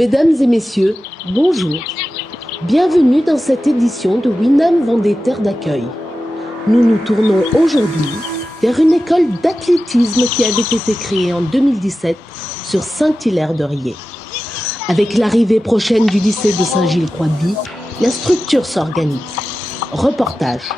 Mesdames et messieurs, bonjour. Bienvenue dans cette édition de Winam Vendée Terre d'accueil. Nous nous tournons aujourd'hui vers une école d'athlétisme qui avait été créée en 2017 sur Saint-Hilaire-de-Riez. Avec l'arrivée prochaine du lycée de Saint-Gilles-Croix-de-Vie, la structure s'organise. Reportage.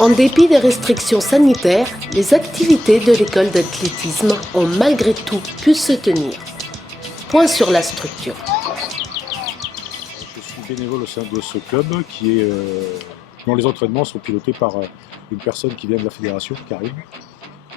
En dépit des restrictions sanitaires, les activités de l'école d'athlétisme ont malgré tout pu se tenir. Point sur la structure. Je suis bénévole au sein de ce club dont les entraînements sont pilotés par une personne qui vient de la fédération, Karim.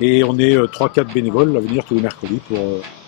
Et on est 3-4 bénévoles à venir tous les mercredis pour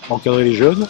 encadrer les jeunes.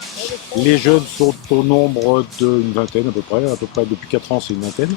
Les jeunes sont au nombre d'une vingtaine à peu près depuis 4 ans c'est une vingtaine.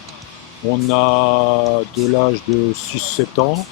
On a de l'âge de 6-7 ans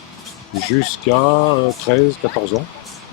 jusqu'à 13-14 ans.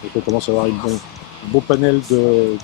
Donc on commence à avoir un beau panel de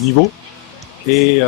niveaux. Et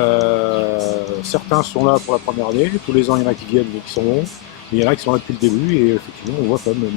certains sont là pour la première année. Tous les ans, il y en a qui viennent et qui sont bons. Mais il y en a qui sont là depuis le début. Et effectivement, on voit quand même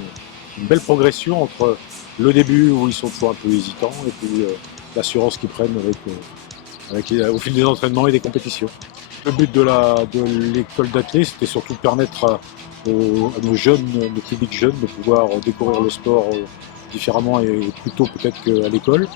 une belle progression entre le début où ils sont toujours un peu hésitants et puis l'assurance qu'ils prennent au fil des entraînements et des compétitions. Le but de l'école d'athlé, c'était surtout de permettre à nos jeunes, nos publics jeunes, de pouvoir découvrir le sport différemment et plus tôt peut-être qu'à l'école.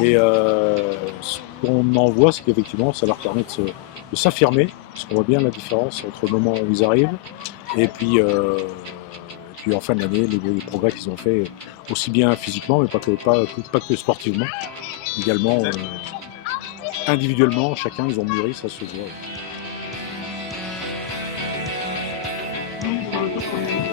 Et ce qu'on en voit, c'est qu'effectivement, ça leur permet de s'affirmer, parce qu'on voit bien la différence entre le moment où ils arrivent et puis en fin d'année, les progrès qu'ils ont fait, aussi bien physiquement, mais pas que sportivement, également individuellement, chacun, ils ont mûri, ça se voit.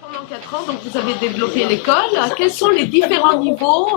Pendant 4 ans, donc vous avez développé l'école. Quels sont les différents niveaux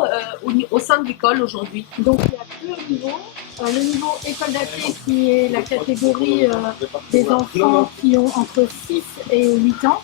au sein de l'école aujourd'hui? Donc il y a deux niveaux. Le niveau école d'athlé qui est la catégorie des enfants qui ont entre 6 et 8 ans.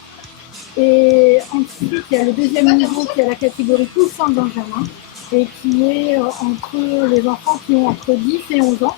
Et ensuite il y a le deuxième niveau qui est la catégorie poussant Benjamin et qui est entre les enfants qui ont entre 10 et 11 ans.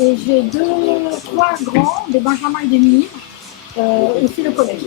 Et j'ai trois grands, des Benjamins et des minimes. Aussi le collège.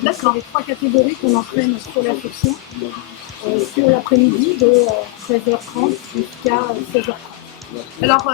D'accord. Les 3 catégories qu'on entraîne sur la section sur l'après-midi de 13h30 jusqu'à 16h30. Alors,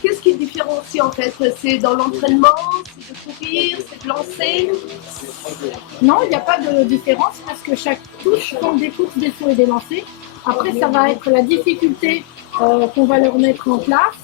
qu'est-ce qui différencie en fait? C'est dans l'entraînement, c'est de courir, c'est de lancer? Non, il n'y a pas de différence parce que chaque touche compte des courses, des sauts et des lancers. Après, ça va être la difficulté qu'on va leur mettre en place,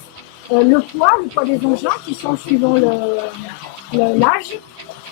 le poids des engins qui change suivant l'âge.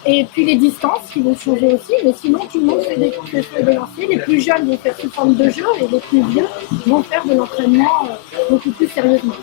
Et puis les distances qui vont changer aussi, mais sinon tout le monde fait des courses et des lancers. Les plus jeunes vont faire sous forme de jeu et les plus vieux vont faire de l'entraînement beaucoup plus sérieusement.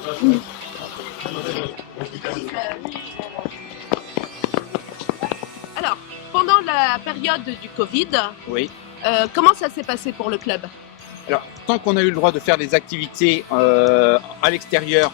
Alors, pendant la période du Covid, oui. Comment ça s'est passé pour le club? Alors, tant qu'on a eu le droit de faire des activités à l'extérieur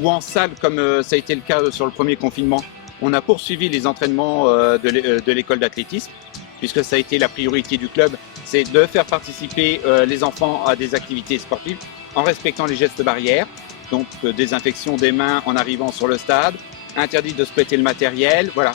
ou en salle, comme ça a été le cas sur le premier confinement, on a poursuivi les entraînements de l'école d'athlétisme, puisque ça a été la priorité du club, c'est de faire participer les enfants à des activités sportives en respectant les gestes barrières, donc désinfection des mains en arrivant sur le stade, interdit de se prêter le matériel, voilà.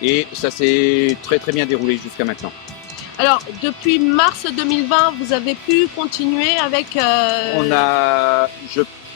Et ça s'est très très bien déroulé jusqu'à maintenant. Alors, depuis mars 2020, vous avez pu continuer avec...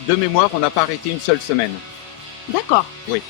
De mémoire, on n'a pas arrêté une seule semaine. D'accord. Oui.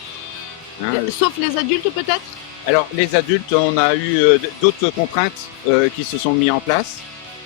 Sauf les adultes peut-être? Alors les adultes, on a eu d'autres contraintes qui se sont mises en place,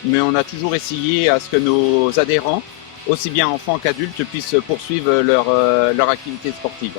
mais on a toujours essayé à ce que nos adhérents, aussi bien enfants qu'adultes, puissent poursuivre leur activité sportive.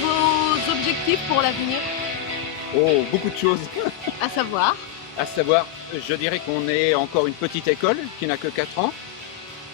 Vos objectifs pour l'avenir? Oh, beaucoup de choses. À savoir? À savoir, je dirais qu'on est encore une petite école qui n'a que 4 ans.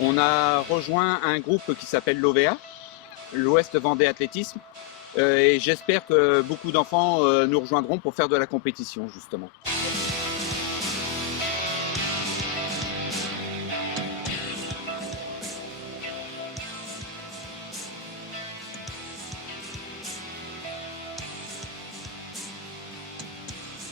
On a rejoint un groupe qui s'appelle l'OVA, l'Ouest Vendée Athlétisme. Et j'espère que beaucoup d'enfants nous rejoindront pour faire de la compétition, justement.